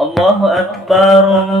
Allahu Akbar, Allahu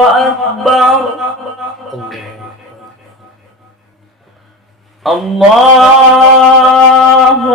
Akbar, Allahu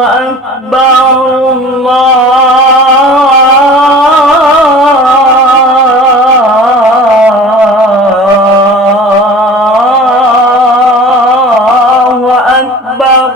Akbar, Allahu Akbar.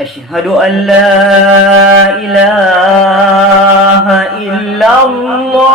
Asyhadu an la ilaha illallah.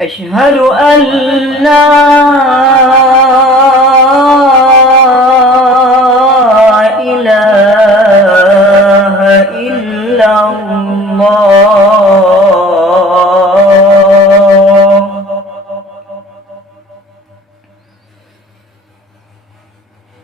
Asyhadu an la ilaha illallah.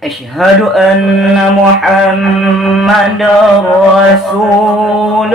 Asyhadu anna Muhammadar Rasulullah.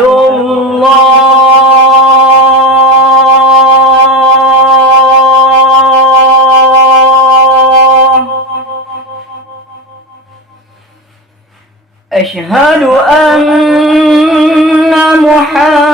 Asyhadu anna Muhammadar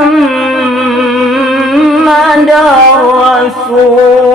Rasulullah.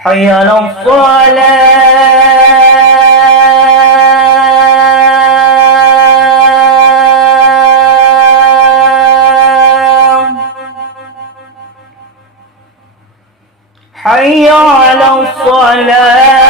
Hayya 'alas salah. Hayya 'alas salah.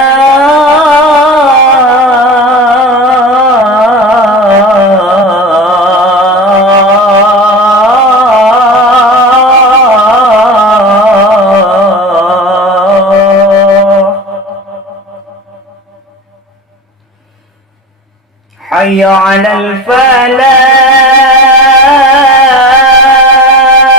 Hayya 'alal falah.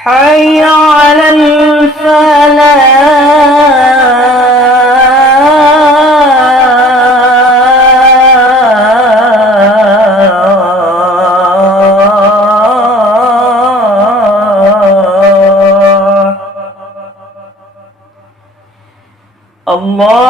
Hayya 'alal falah.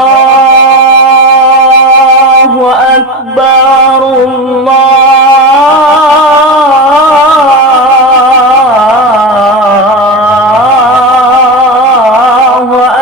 Allahu Akbar, Allahu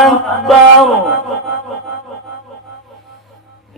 Akbar.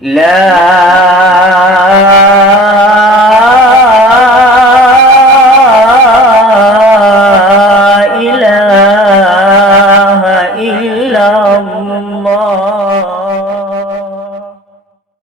La